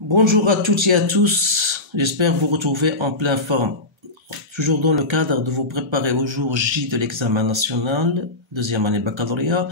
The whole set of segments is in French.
Bonjour à toutes et à tous, j'espère vous retrouver en pleine forme. Toujours dans le cadre de vous préparer au jour J de l'examen national, deuxième année baccalauréat,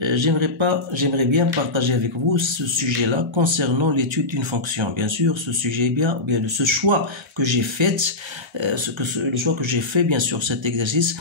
j'aimerais bien partager avec vous ce sujet-là concernant l'étude d'une fonction. Bien sûr, ce sujet bien ce choix que j'ai fait, le choix que j'ai fait, bien sûr, cet exercice,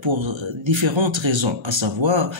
pour différentes raisons, à savoir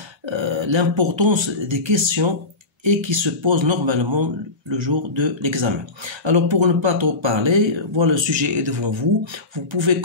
l'importance des questions et qui se pose normalement le jour de l'examen. Alors pour ne pas trop parler, voilà, le sujet est devant vous. Vous pouvez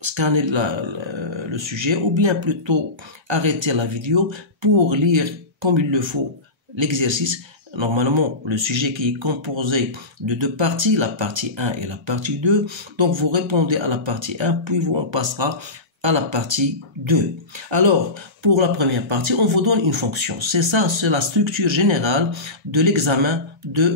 scanner le sujet ou bien plutôt arrêter la vidéo pour lire comme il le faut l'exercice. Normalement, le sujet qui est composé de deux parties, la partie 1 et la partie 2. Donc vous répondez à la partie 1, puis on passera à la partie 2. Alors, pour la première partie, on vous donne une fonction. C'est ça, c'est la structure générale de l'examen de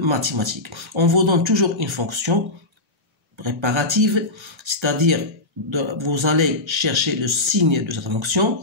mathématiques. On vous donne toujours une fonction préparative, c'est-à-dire vous allez chercher le signe de cette fonction.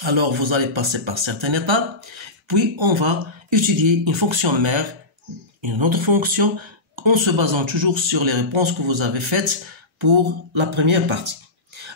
Alors, vous allez passer par certaines étapes, puis on va étudier une fonction mère, une autre fonction, en se basant toujours sur les réponses que vous avez faites pour la première partie.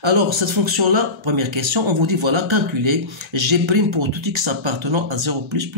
Alors, cette fonction-là, première question, on vous dit, voilà, calculer G' pour tout x appartenant à 0 puis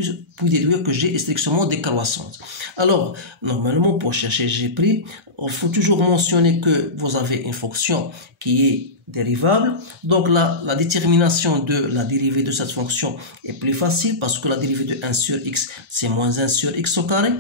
déduire que G est strictement décroissante. Alors, normalement, pour chercher G', il faut toujours mentionner que vous avez une fonction qui est dérivable. Donc, la détermination de la dérivée de cette fonction est plus facile parce que la dérivée de 1 sur x, c'est moins 1 sur x au carré.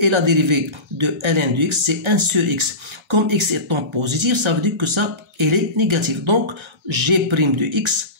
Et la dérivée de ln de x, c'est 1 sur x. Comme x étant positif, ça veut dire que ça, elle est négative. Donc, g' de x,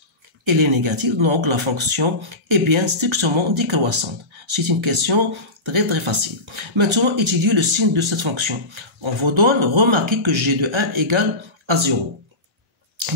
elle est négative. Donc, la fonction est bien strictement décroissante. C'est une question très très facile. Maintenant, étudiez le signe de cette fonction. On vous donne, remarquez que g de 1 égale à 0.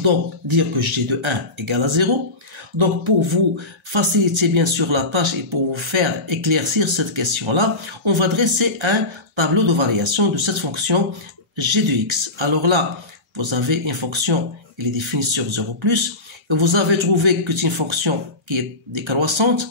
Donc, dire que g de 1 égale à 0. Donc, pour vous faciliter bien sûr la tâche et pour vous faire éclaircir cette question-là, on va dresser un tableau de variation de cette fonction g de x. Alors là, vous avez une fonction, elle est définie sur 0+, et vous avez trouvé que c'est une fonction qui est décroissante.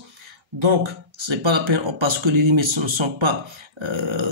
Donc, ce n'est pas la peine parce que les limites ne sont pas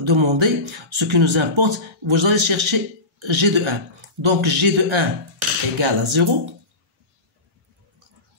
demandées. Ce qui nous importe, vous allez chercher g de 1. Donc, g de 1 égale à 0.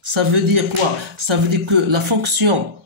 Ça veut dire quoi? Ça veut dire que la fonction,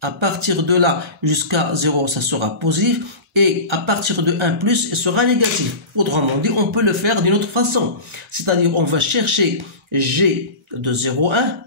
à partir de là jusqu'à 0, ça sera positif. Et à partir de 1+, elle sera négative. Autrement dit, on peut le faire d'une autre façon. C'est-à-dire, on va chercher g de 0,1.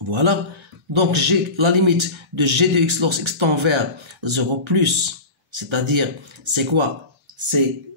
Voilà. Donc, la limite de g de x lorsque x tend vers 0+, c'est-à-dire, c'est quoi? C'est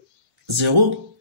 0.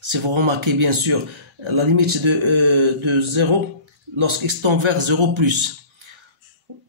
Si vous remarquez bien sûr, la limite de 0 lorsque x tend vers 0+.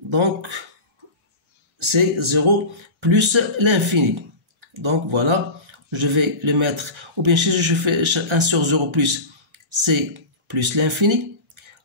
Donc, c'est 0 plus l'infini. Donc, voilà, je vais le mettre, ou bien si je fais 1 sur 0+, c'est plus l'infini.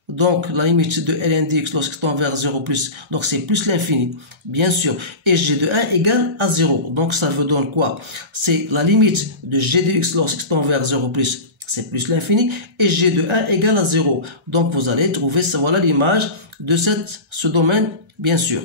Donc, la limite de ln de x lorsque x tend vers 0+, donc c'est plus l'infini, bien sûr. Et g de 1 égale à 0. Donc, ça veut dire quoi? C'est la limite de g de x lorsque x tend vers 0+, c'est plus l'infini. Et g de 1 égale à 0. Donc, vous allez trouver, voilà l'image de ce domaine, bien sûr.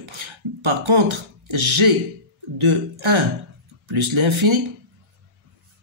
Par contre, g de 1 plus l'infini,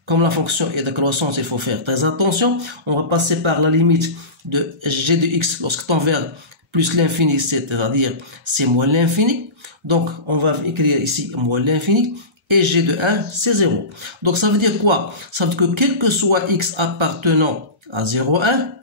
comme la fonction est de croissance, il faut faire très attention. On va passer par la limite de g de x lorsque tend vers plus l'infini, c'est-à-dire c'est moins l'infini. Donc, on va écrire ici moins l'infini. Et g de 1, c'est 0. Donc, ça veut dire quoi? Ça veut dire que quel que soit x appartenant à 0,1,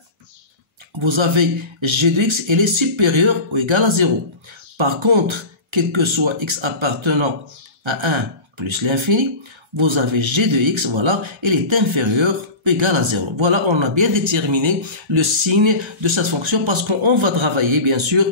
vous avez g de x, elle est supérieure ou égale à 0. Par contre, quel que soit x appartenant à 1 plus l'infini, vous avez g de x, voilà, elle est inférieure ou égale à 0. Voilà, on a bien déterminé le signe de cette fonction parce qu'on va travailler, bien sûr,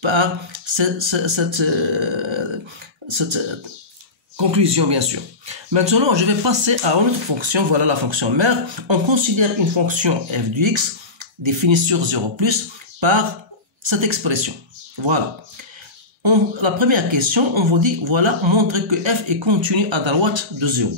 par cette conclusion, bien sûr. Maintenant, je vais passer à une autre fonction, voilà la fonction mère. On considère une fonction f de x définie sur 0+, par cette expression. Voilà. La première question, on vous dit, voilà, montrer que f est continu à droite de 0.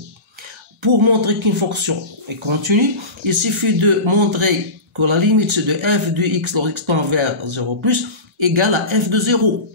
Pour montrer qu'une fonction est continue, il suffit de montrer que la limite de f de x lorsque x tend vers 0+, égale à f de 0.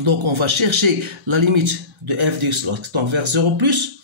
Donc, on va chercher la limite de f de x lorsqu'il tend vers 0 plus.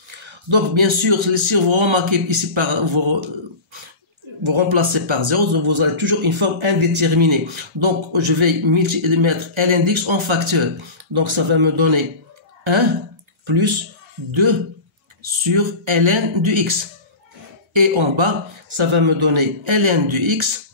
Donc, bien sûr, si vous remarquez ici, vous remplacez par 0, vous avez toujours une forme indéterminée. Donc, je vais mettre ln de x en facteur. Donc, ça va me donner 1 plus 2 sur ln de x. Et en bas, ça va me donner ln de x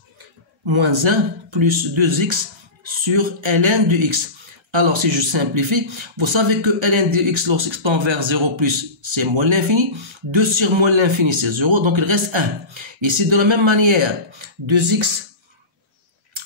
moins 1 plus 2x sur ln de x. Alors, si je simplifie, vous savez que ln de x lorsqu'il tend vers 0 plus, c'est moins l'infini. 2 sur moins l'infini, c'est 0. Donc, il reste 1. Ici, de la même manière, 2x,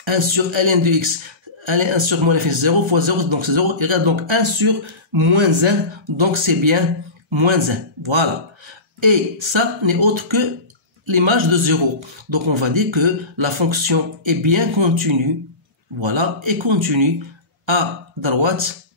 1 sur ln de x, 1 sur moins l'infini, 0 fois 0, donc c'est 0. Il reste donc 1 sur moins 1. Donc, c'est bien moins 1. Voilà. Et ça n'est autre que l'image de 0. Donc, on va dire que la fonction est bien continue. Voilà, et continue à droite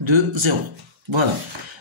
de 0. Voilà.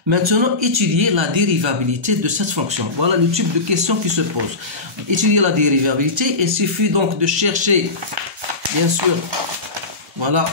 Maintenant, étudier la dérivabilité de cette fonction. Voilà le type de question qui se pose. Étudier la dérivabilité, il suffit donc de chercher, bien sûr, voilà,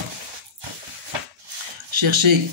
chercher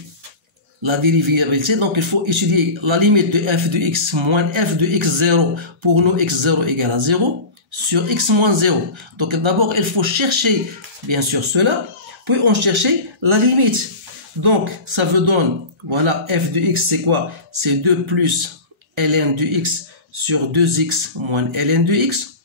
la dérivabilité. Donc, il faut étudier la limite de f de x moins f de x0 pour nous x0 égale à 0 sur x moins 0. Donc, d'abord, il faut chercher, bien sûr, cela. Puis on chercher la limite. Donc, ça veut donner, voilà, f de x, c'est quoi? C'est 2 plus ln de x sur 2x moins ln de x,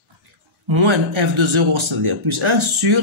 moins f de 0, c'est-à-dire plus 1 sur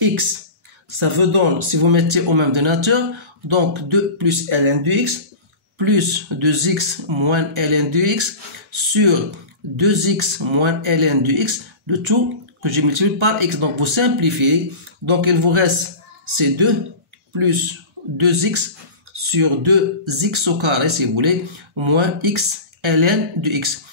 x. Ça veut donner, si vous mettez au même dénominateur, donc 2 plus ln de x, plus 2x moins ln de x, sur 2x moins ln de x, le tout que j'ai multiplié par x. Donc, vous simplifiez. Donc, il vous reste c'est 2 plus 2x sur 2x au carré, si vous voulez, moins x ln de x.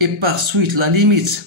Et par suite, la limite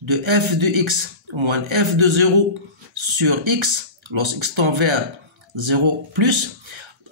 de f de x moins f de 0 sur x, lorsqu'x tend vers 0 plus.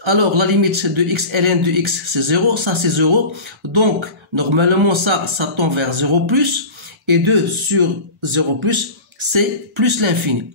Alors, la limite de x ln de x, c'est 0, ça c'est 0. Donc, normalement, ça tend vers 0 plus. Et 2 sur 0 plus, c'est plus l'infini.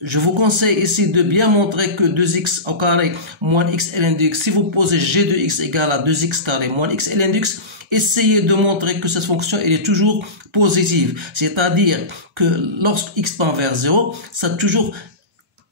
Je vous conseille ici de bien montrer que 2x au carré moins x ln de x, si vous posez g de x égale à 2x carré moins x ln de x, essayez de montrer que cette fonction elle est toujours positive. C'est-à-dire que lorsque x tend vers 0, ça toujours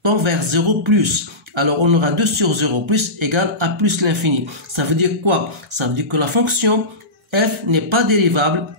tend vers 0 plus. Alors on aura 2 sur 0 plus égale à plus l'infini. Ça veut dire quoi? Ça veut dire que la fonction f n'est pas dérivable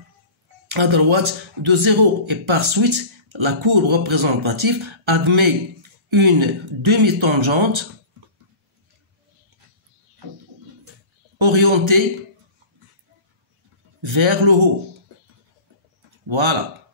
à droite de 0. Et par suite, la courbe représentative admet une demi-tangente orientée vers le haut. Voilà.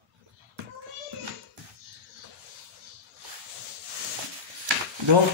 Donc,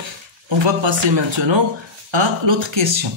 on va passer maintenant à l'autre question.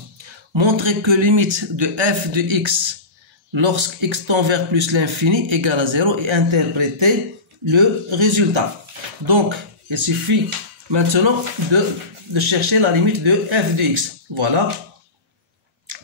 Montrer que limite de f de x lorsque x tend vers plus l'infini égale à 0 et interpréter le résultat. Donc, il suffit maintenant de chercher la limite de f de x. Voilà.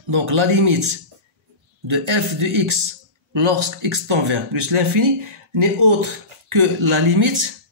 Donc, la limite de f de x lorsque x tend vers plus l'infini n'est autre que la limite,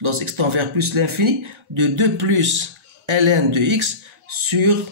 lorsque x tend vers plus l'infini, de 2 plus ln de x sur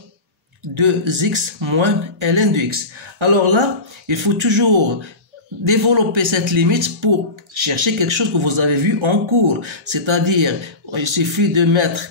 2x moins ln de x. Alors là, il faut toujours développer cette limite pour chercher quelque chose que vous avez vu en cours. C'est-à-dire, il suffit de mettre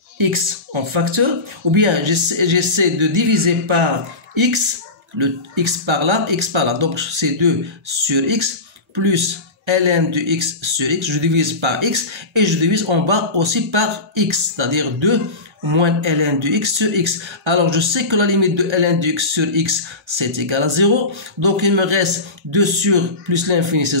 x en facteur, ou bien j'essaie de diviser par x, le x par là, x par là. Donc, c'est 2 sur x plus ln de x sur x. Je divise par x et je divise en bas aussi par x, c'est-à-dire 2 moins ln de x sur x. Alors, je sais que la limite de ln de x sur x, c'est égal à 0. Donc, il me reste 2 sur plus l'infini, c'est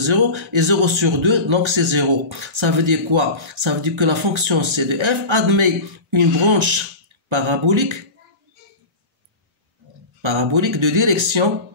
0. Et 0 sur 2, donc c'est 0. Ça veut dire quoi? Ça veut dire que la fonction c de f admet une branche parabolique de direction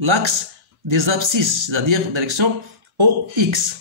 l'axe des abscisses, c'est-à-dire direction OX.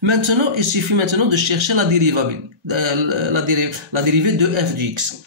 Maintenant, il suffit maintenant de chercher la dérivée de f de x.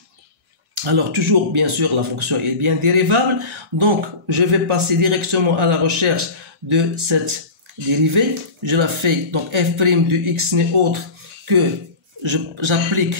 Alors, toujours, bien sûr, la fonction est bien dérivable. Donc, je vais passer directement à la recherche de cette dérivée. Je la fais. Donc, f' de x n'est autre que j'applique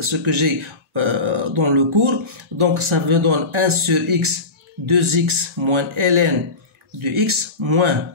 ce que j'ai dans le cours. Donc ça me donne 1 sur x, 2x moins ln de x moins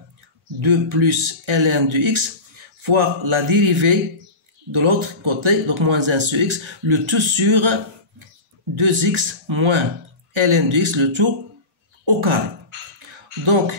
2 plus ln de x fois la dérivée de l'autre côté, donc moins 1 sur x, le tout sur 2x moins ln de x, le tout au carré. Donc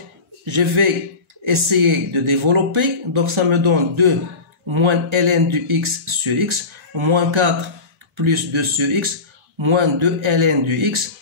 je vais essayer de développer, donc ça me donne 2 moins ln de x sur x, moins 4 plus 2 sur x, moins 2 ln de x,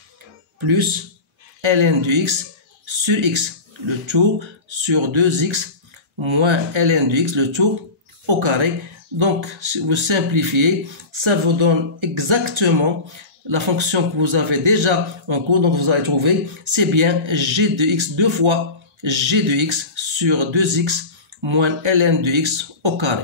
plus ln de x sur x, le tout sur 2x, moins ln de x, le tout au carré. Donc, si vous simplifiez, ça vous donne exactement la fonction que vous avez déjà en cours. Donc, vous allez trouver, c'est bien g de x 2 fois g de x sur 2x moins ln de x au carré.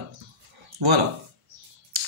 Voilà.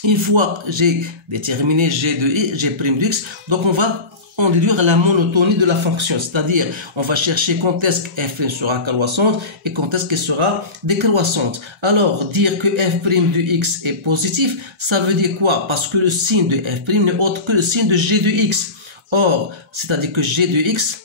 Une fois que j'ai déterminé g prime de x, donc on va en déduire la monotonie de la fonction, c'est-à-dire on va chercher quand est-ce que f sera croissante et quand est-ce qu'elle sera décroissante. Alors dire que f' de x est positif, ça veut dire quoi? Parce que le signe de f' n'est autre que le signe de g de x. Or, c'est-à-dire que g de x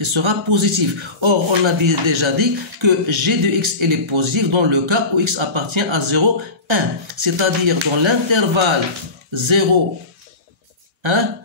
sera positif. Or, on a déjà dit que g de x elle est positive dans le cas où x appartient à 0, 1. C'est-à-dire dans l'intervalle 0, 1,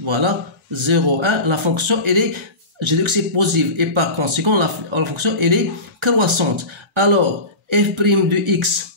voilà, 0, 1, la fonction, elle est, j'ai dit que c'est positive, et par conséquent, la fonction, elle est croissante. Alors, f' de x,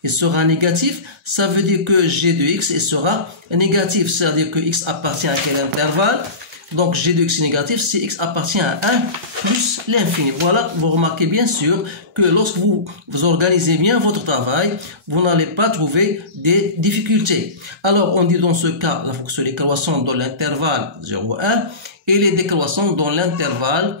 il sera négatif, ça veut dire que g de x, il sera négatif, c'est-à-dire que x appartient à quel intervalle? Donc, g de x est négatif si x appartient à 1 plus l'infini. Voilà, vous remarquez bien sûr que lorsque vous organisez bien votre travail, vous n'allez pas trouver des difficultés. Alors, on dit dans ce cas, la fonction est croissante dans l'intervalle 0, 1 et elle est décroissante dans l'intervalle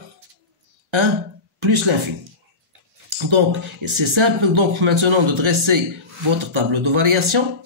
1 plus l'infini. Donc, c'est simple donc maintenant de dresser votre tableau de variation.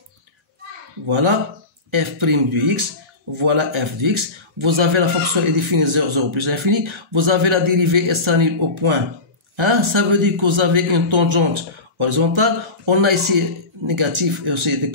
Voilà, f' de x. Voilà f de x. Vous avez la fonction est définie 0, 0 plus l'infini. Vous avez la dérivée est annule au point 1. Ça veut dire que vous avez une tangente horizontale. On a ici négatif et aussi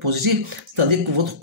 positif. C'est-à-dire que votre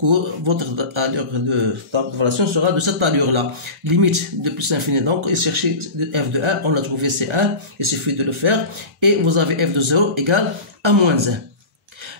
allure de table de variation sera de cette allure-là. Limite de plus l'infini. Donc, et chercher f de 1. On a trouvé C1. Il suffit de le faire. Et vous avez f de 0 égale à moins 1.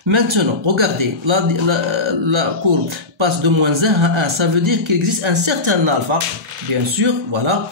Maintenant, regardez, la courbe passe de moins 1 à 1. Ça veut dire qu'il existe un certain alpha, bien sûr, voilà,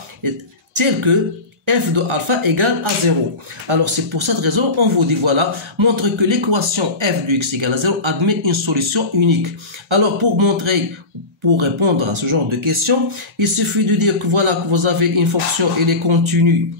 tel que f de alpha égale à 0. Alors, c'est pour cette raison qu'on vous dit, voilà, montre que l'équation f de x égale à 0 admet une solution unique. Alors, pour répondre à ce genre de questions, il suffit de dire que voilà, que vous avez une fonction, elle est continue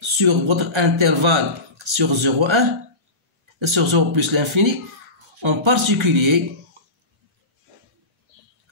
sur votre intervalle sur 0, 1. Sur 0 plus l'infini, en particulier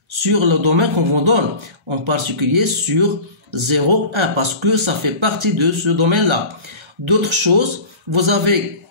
sur le domaine qu'on vous donne, en particulier sur 0, 1, parce que ça fait partie de ce domaine-là. D'autres choses, vous avez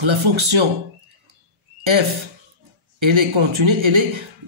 la fonction f, elle est continue,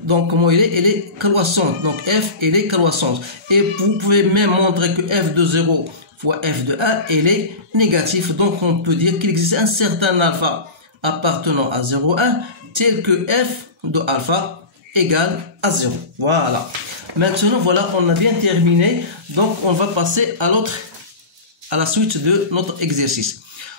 donc comment elle est croissante. Donc f, elle est croissante. Et vous pouvez même montrer que f de 0 fois f de 1, elle est négative. Donc on peut dire qu'il existe un certain alpha appartenant à 0, 1, tel que f de alpha égale à 0. Voilà. Maintenant, voilà, on a bien terminé. Donc, on va passer à la suite de notre exercice.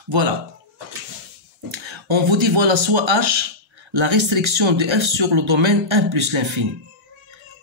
Voilà. On vous dit, voilà, soit h, la restriction de f sur le domaine 1 plus l'infini,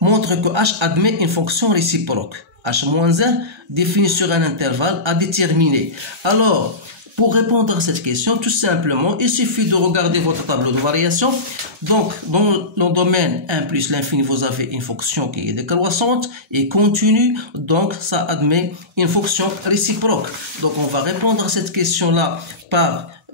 montre que h admet une fonction réciproque. h-1 définie sur un intervalle à déterminer. Alors, pour répondre à cette question, tout simplement, il suffit de regarder votre tableau de variation. Donc, dans le domaine 1 plus l'infini, vous avez une fonction qui est décroissante et continue. Donc, ça admet une fonction réciproque. Donc, on va répondre à cette question-là par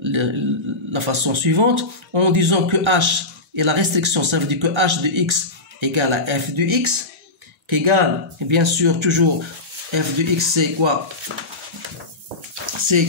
la façon suivante, en disant que h est la restriction, ça veut dire que h de x égale à f de x, qui égale, et bien sûr, toujours f de x, c'est quoi? C'est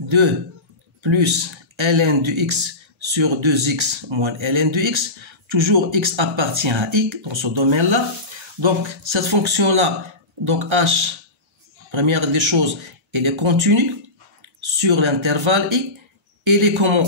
2 plus ln de x sur 2x moins ln de x. Toujours x appartient à x dans ce domaine-là. Donc, cette fonction-là, donc h, première des choses, elle est continue sur l'intervalle i. il est comment?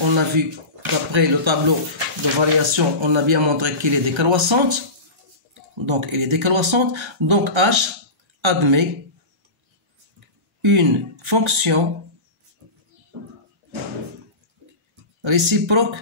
On a vu, d'après le tableau de variation, on a bien montré qu'il est décroissante. Donc, il est décroissante. Donc, H admet une fonction réciproque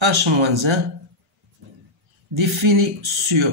H-1 définie sur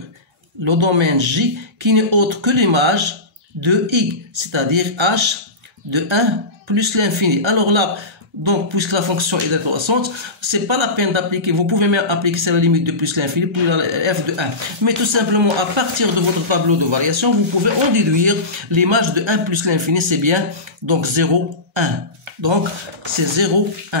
le domaine J qui n'est autre que l'image de I, c'est-à-dire H de 1 plus l'infini. Alors là, donc, puisque la fonction est décroissante, c'est pas la peine d'appliquer. Vous pouvez même appliquer, c'est la limite de plus l'infini, plus la f de 1. Mais tout simplement, à partir de votre tableau de variation, vous pouvez en déduire l'image de 1 plus l'infini, c'est bien, donc 0, 1. Donc, c'est 0, 1.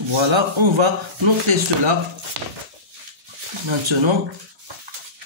Voilà, on va noter cela maintenant.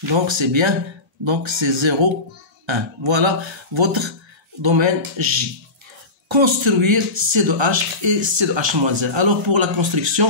Donc, c'est bien, donc c'est 0, 1. Voilà votre domaine J. Construire C de H et C de H-1. Alors pour la construction,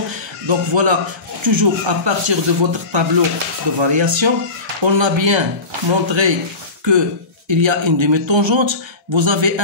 donc voilà, toujours à partir de votre tableau de variation, on a bien montré qu'il y a une demi-tangente. Vous avez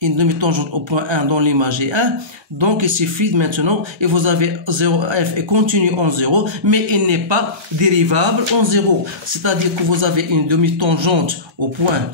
une demi-tangente au point 1 dont l'image est 1. Donc il suffit maintenant, et vous avez 0f est continu en 0, mais il n'est pas dérivable en 0. C'est-à-dire que vous avez une demi-tangente au point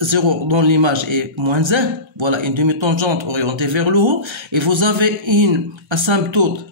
0 dont l'image est moins 1, voilà une demi-tangente orientée vers le haut, et vous avez une asymptote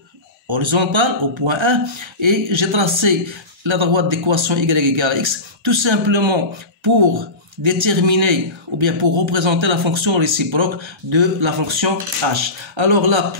horizontale au point 1, et j'ai tracé la droite d'équation y égale à x, tout simplement pour déterminer, ou bien pour représenter la fonction réciproque de la fonction h. Alors là,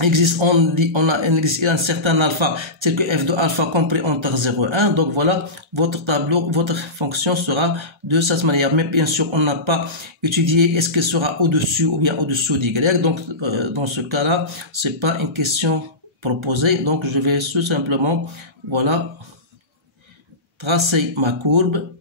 existe un certain alpha tel que f de alpha compris entre 0 et 1. Donc voilà, votre tableau, votre fonction sera de cette manière. Mais bien sûr, on n'a pas étudié est-ce qu'elle sera au-dessus ou bien au-dessous d'y. Donc dans ce cas-là, c'est pas une question proposée. Donc je vais tout simplement, voilà, tracer ma courbe.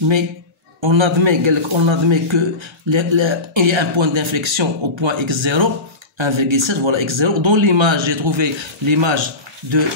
Mais on admet que il y a un point d'inflexion au point x0. 1,7, voilà x0. Dans l'image, j'ai trouvé l'image de f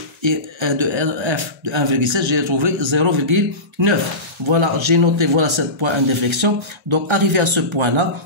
de 1,7, j'ai trouvé 0,9. Voilà, j'ai noté, voilà ce point d'inflexion. Donc, arrivé à ce point-là,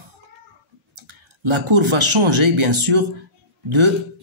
la courbe va changer, bien sûr, de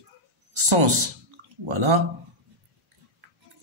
sens. Voilà.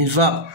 Il va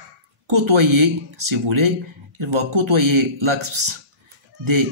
côtoyer, si vous voulez, il va côtoyer l'axe des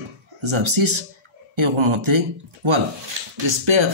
abscisses et remonter. Voilà. J'espère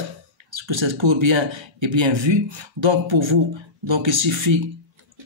que cette courbe est bien vue. Donc pour vous, donc il suffit,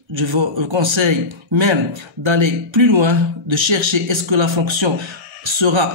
je vous conseille même d'aller plus loin, de chercher est-ce que la fonction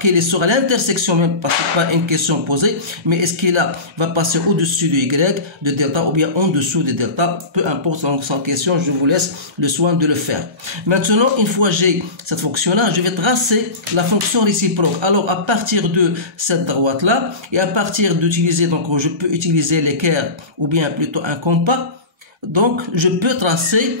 quelle sera l'intersection, même parce que ce n'est pas une question posée, mais est-ce qu'il va passer au-dessus de y, de delta, ou bien en dessous de delta, peu importe, donc sans question, je vous laisse le soin de le faire. Maintenant, une fois j'ai cette fonction-là, je vais tracer la fonction réciproque. Alors, à partir de cette droite-là, et à partir d'utiliser, donc je peux utiliser l'équerre, ou bien plutôt un compas. Donc, je peux tracer,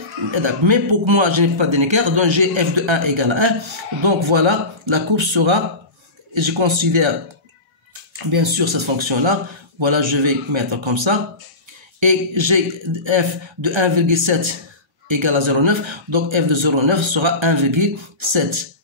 mais pour moi, je n'ai pas d'équerre, donc j'ai f de 1 égale à 1. Donc, voilà, la courbe sera, et je considère bien sûr cette fonction-là. Voilà, je vais mettre comme ça. Et j'ai f de 1,7 égale à 0,9. Donc, f de 0,9 sera 1,7,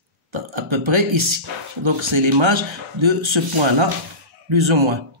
à peu près ici. Donc, c'est l'image de ce point-là, plus ou moins.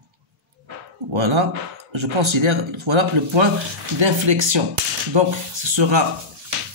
Voilà. Je considère, voilà le point d'inflexion. Donc, ce sera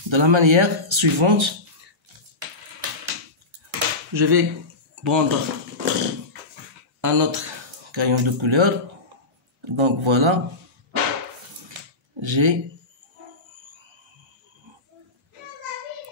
de la manière suivante. Je vais prendre un autre crayon de couleur. Donc, voilà.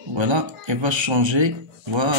Voilà, elle va changer. Voilà.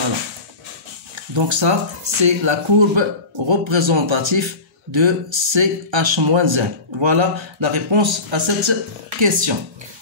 Donc, ça, c'est la courbe représentative de CH-1. Voilà la réponse à cette question.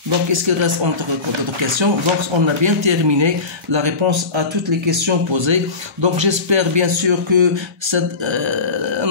Donc, qu'est-ce qu'il reste entre d'autres questions? Donc, on a bien terminé la réponse à toutes les questions posées. Donc, j'espère bien sûr que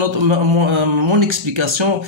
mon explication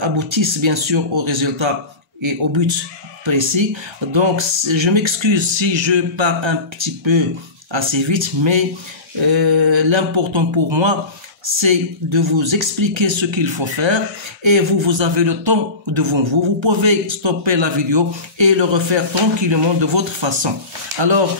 aboutisse bien sûr au résultat et au but précis. Donc, je m'excuse si je pars un petit peu assez vite, mais l'important pour moi, c'est de vous expliquer ce qu'il faut faire, et vous avez le temps devant vous. Vous pouvez stopper la vidéo et le refaire tranquillement de votre façon. Alors,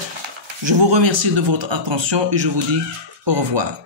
je vous remercie de votre attention et je vous dis au revoir.